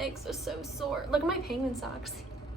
legs are so sore. Look at my penguin socks.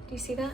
Do you see that?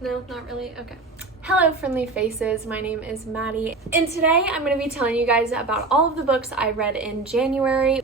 No, not really? Okay. Hello friendly faces, my name is Maddie, and today I'm going to be telling you guys about all of the books I read in January.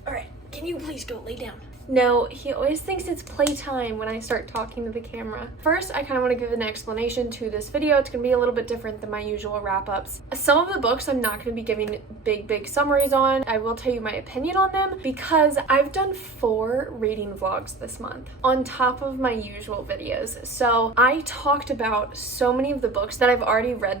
Alright, can you please go lay down? No, he always thinks it's playtime when I start talking to the camera. First, I kind of want to give an explanation to this video. It's going to be a little bit different than my usual wrap-ups. Some of the books I'm not going to be giving big summaries on. I will tell you my opinion on them because I've done 4 reading vlogs this month on top of my usual videos. So I talked about so many of the books that I've already read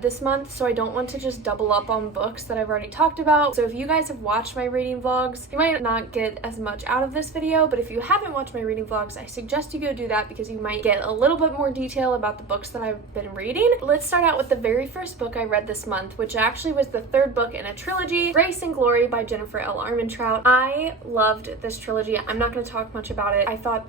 this month, so I don't want to just double up on books that I've already talked about. So if you guys have watched my reading vlogs, you might not get as much out of this video, but if you haven't watched my reading vlogs, I suggest you go do that because you might get a little bit more detail about the books that I've been reading. Let's start out with the very first book I read this month, which actually was the 3rd book in a trilogy, Grace and Glory by Jennifer L. Armentrout. I loved this trilogy. I'm not going to talk much about it. I thought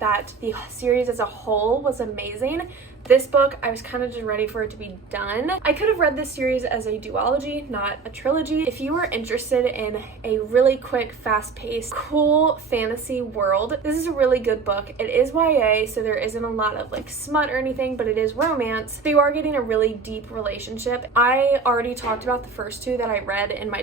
that the series as a whole was amazing. This book, I was kind of just ready for it to be done. I could have read this series as a duology, not a trilogy. If you are interested in a really quick, fast-paced, cool fantasy world, this is a really good book. It is YA, so there isn't a lot of like smut or anything, but it is romance. So you are getting a really deep relationship. I already talked about the first 2 that I read in my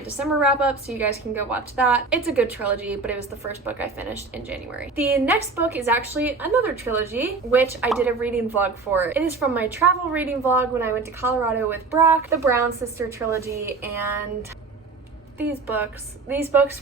December wrap-up, so you guys can go watch that. It's a good trilogy, but it was the first book I finished in January. The next book is actually another trilogy, which I did a reading vlog for. It is from my travel reading vlog when I went to Colorado with Brock, the Brown Sister trilogy, and these books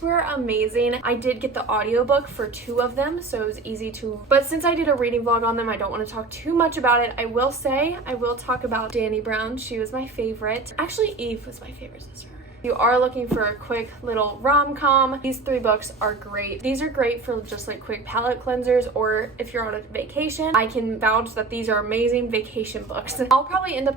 were amazing. I did get the audiobook for 2 of them, so it was easy to, but since I did a reading vlog on them, I don't want to talk too much about it. I will say, I will talk about Dani Brown. She was my favorite. Actually, Eve was my favorite sister. You are looking for a quick little rom-com, these 3 books are great. These are great for just like quick palate cleansers, or if you're on a vacation. I can vouch that these are amazing vacation books. I'll probably end up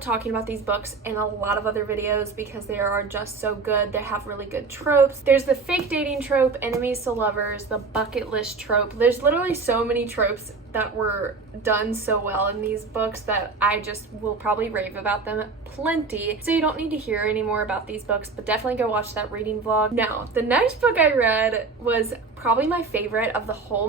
talking about these books in a lot of other videos because they are just so good. They have really good tropes. There's the fake dating trope, enemies to lovers, the bucket list trope. There's literally so many tropes that were done so well in these books that I just will probably rave about them plenty. So you don't need to hear any more about these books, but definitely go watch that reading vlog. Now, the next book I read was probably my favorite of the whole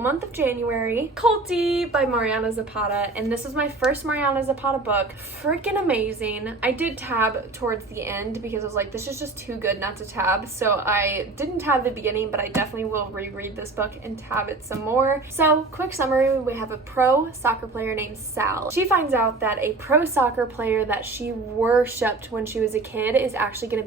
month of January, Culty by Mariana Zapata, and this was my first Mariana Zapata book. Freaking amazing. I did tab towards the end because I was like, this is just too good not to tab, so I didn't tab the beginning, but I definitely will reread this book and tab it some more. So, quick summary, we have a pro soccer player named Sal. She finds out that a pro soccer player that she worshipped when she was a kid is actually going to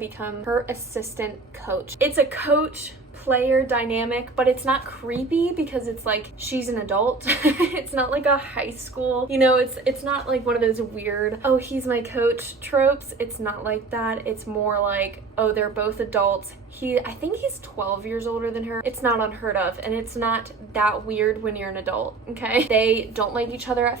become her assistant coach. It's a coach player dynamic, but it's not creepy because it's like she's an adult. It's not like a high school, you know, it's not like one of those weird, oh, he's my coach tropes. It's not like that. It's more like, oh, they're both adults. I think he's 12 years older than her. It's not unheard of, and it's not that weird when you're an adult, okay? They don't like each other at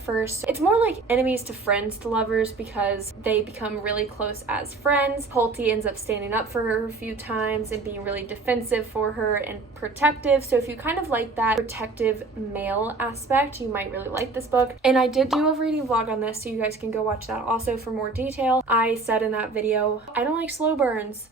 first. It's more like enemies to friends to lovers because they become really close as friends. Culty ends up standing up for her a few times and being really defensive for her and protective. So if you kind of like that protective male aspect, you might really like this book. And I did do a reading vlog on this, so you guys can go watch that also for more detail. I said in that video, I don't like slow burns.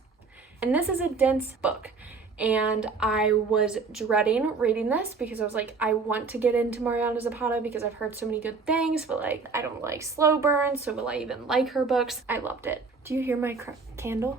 And this is a dense book, and I was dreading reading this because I was like, I want to get into Mariana Zapata because I've heard so many good things, but like, I don't like slow burns, so will I even like her books? I loved it. Do you hear my candle?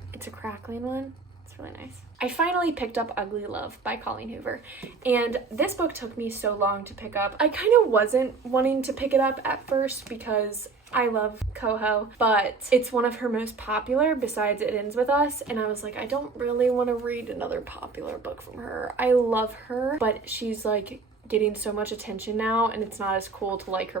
It's a crackling one. It's really nice. I finally picked up Ugly Love by Colleen Hoover, and this book took me so long to pick up. I kind of wasn't wanting to pick it up at first because I love Coho, but it's one of her most popular besides It Ends With Us, and I was like, I don't really want to read another popular book from her. I love her, but she's like getting so much attention now, and it's not as cool to like her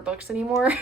books anymore.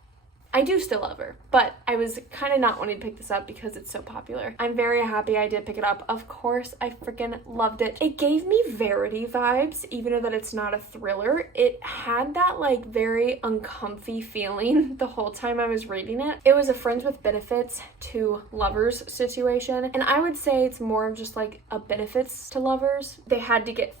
I do still love her, but I was kind of not wanting to pick this up because it's so popular. I'm very happy I did pick it up. Of course, I freaking loved it. It gave me Verity vibes, even though that it's not a thriller. It had that like very uncomfy feeling the whole time I was reading it. It was a friends with benefits to lovers situation, and I would say it's more of just like a benefits to lovers. They had to get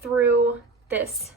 through this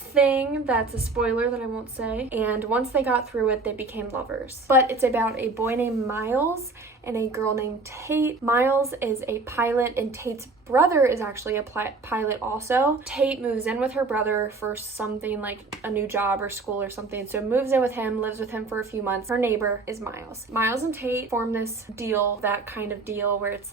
thing that's a spoiler that I won't say, and once they got through it, they became lovers. But it's about a boy named Miles and a girl named Tate. Miles is a pilot and Tate's brother is actually a pilot also. Tate moves in with her brother for something like a new job or school or something, so moves in with him, lives with him for a few months. Her neighbor is Miles. Miles and Tate form this deal, that kind of deal where it's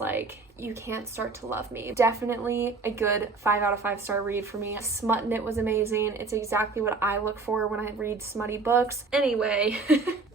like, you can't start to love me. Definitely a good 5 out of 5 star read for me. Smut in it was amazing. It's exactly what I look for when I read smutty books. Anyway,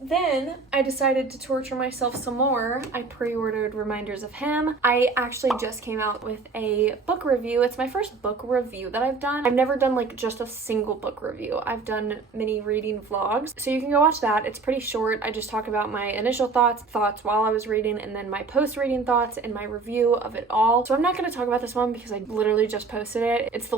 then I decided to torture myself some more. I pre-ordered Reminders of Him. I actually just came out with a book review. It's my first book review that I've done. I've never done like just a single book review. I've done mini reading vlogs, so you can go watch that. It's pretty short. I just talk about my initial thoughts while I was reading, and then my post-reading thoughts and my review of it all. So I'm not going to talk about this one because I literally just posted it. It's the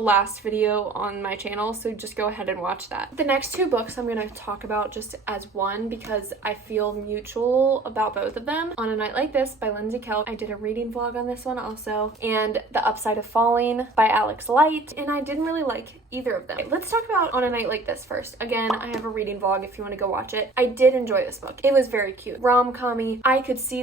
last video on my channel, so just go ahead and watch that. The next 2 books I'm going to talk about just as one because I feel mutual about both of them. On a Night Like This by Lindsay Kelk. I did a reading vlog on this one also. And The Upside of Falling by Alex Light. And I didn't really like either of them. Let's talk about On a Night Like This first. Again, I have a reading vlog if you want to go watch it. I did enjoy this book. It was very cute. Rom-com-y. I could see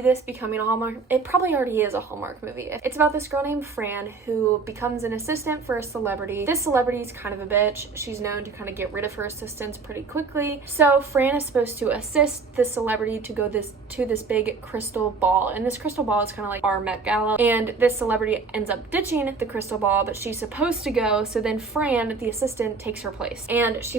this becoming a Hallmark. It probably already is a Hallmark movie. It's about this girl named Fran who becomes an assistant for a celebrity. This celebrity is kind of a bitch. She's known to kind of get rid of her assistants pretty quickly. So Fran is supposed to assist this celebrity to go to this big crystal ball. And this crystal ball is kind of like our Met Gala. And this celebrity ends up ditching the crystal ball, but she's supposed to go. So then Fran, the assistant, takes her place. And she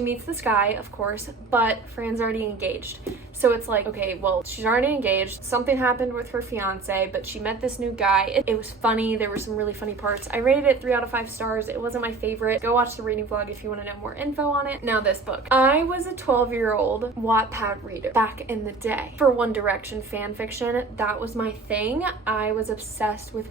meets this guy, of course, but Fran's already engaged. So it's like, okay, well, she's already engaged. Something happened with her fiance, but she met this new guy. It was funny. There were some really funny parts. I rated it 3 out of 5 stars. It wasn't my favorite. Go watch the reading vlog if you want to know more info on it. Now this book. I was a 12-year-old Wattpad reader back in the day. For One Direction fan fiction, that was my thing. I was obsessed with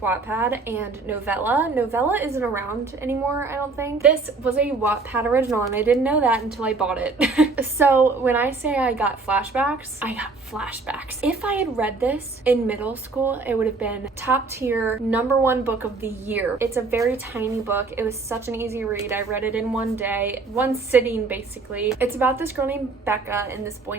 Wattpad and Novella. Novella isn't around anymore, I don't think. This was a Wattpad original, and I didn't know that until I bought it. So when I say I got flashbacks, I got flashbacks. If I had read this in middle school, it would have been top tier, #1 book of the year. It's a very tiny book. It was such an easy read. I read it in one day, one sitting basically. It's about this girl named Becca and this boy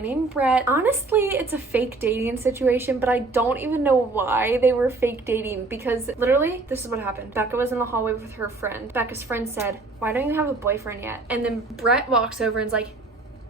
named Brett. Honestly, it's a fake dating situation, but I don't even know why they were fake dating because literally this is what happened. Becca was in the hallway with her friend. Becca's friend said, "Why don't you have a boyfriend yet?" And then Brett walks over and's like,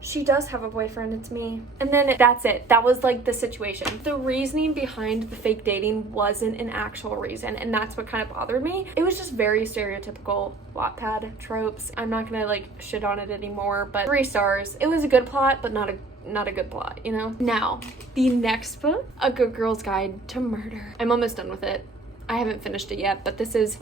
"She does have a boyfriend, it's me." And then that's it. That was like the situation. The reasoning behind the fake dating wasn't an actual reason, and that's what kind of bothered me. It was just very stereotypical Wattpad tropes. I'm not gonna like shit on it anymore, but 3 stars. It was a good plot, but not a good plot, you know? Now, the next book, A Good Girl's Guide to Murder. I'm almost done with it. I haven't finished it yet, but this is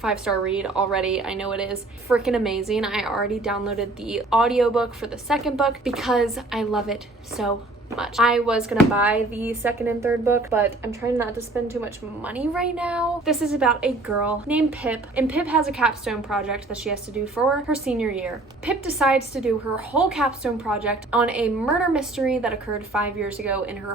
5-star read already. I know it is freaking amazing. I already downloaded the audiobook for the second book because I love it so much. I was gonna buy the second and third book, but I'm trying not to spend too much money right now. This is about a girl named Pip, and Pip has a capstone project that she has to do for her senior year. Pip decides to do her whole capstone project on a murder mystery that occurred 5 years ago in her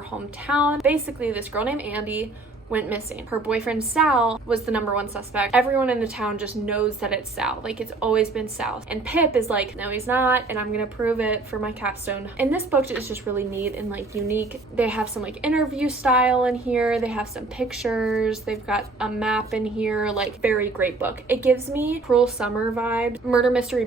hometown. Basically, this girl named Andy went missing. Her boyfriend Sal was the #1 suspect. Everyone in the town just knows that it's Sal. Like, it's always been Sal. And Pip is like, no, he's not, and I'm gonna prove it for my capstone. And this book is just really neat and like unique. They have some like interview style in here. They have some pictures. They've got a map in here. Like, very great book. It gives me Cruel Summer vibes, murder mystery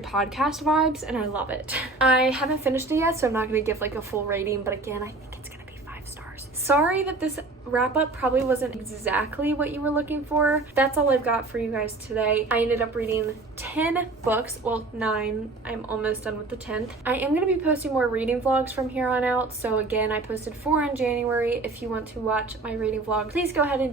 podcast vibes, and I love it. I haven't finished it yet, so I'm not gonna give like a full rating, but again, I think it's gonna be 5 stars. Sorry that this wrap up probably wasn't exactly what you were looking for. That's all I've got for you guys today. I ended up reading 10 books, well 9. I'm almost done with the 10th. I am going to be posting more reading vlogs from here on out. So again, I posted 4 in January. If you want to watch my reading vlog, please go ahead and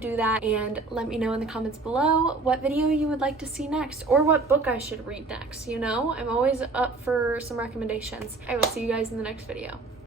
do that and let me know in the comments below what video you would like to see next or what book I should read next. You know, I'm always up for some recommendations. I will see you guys in the next video.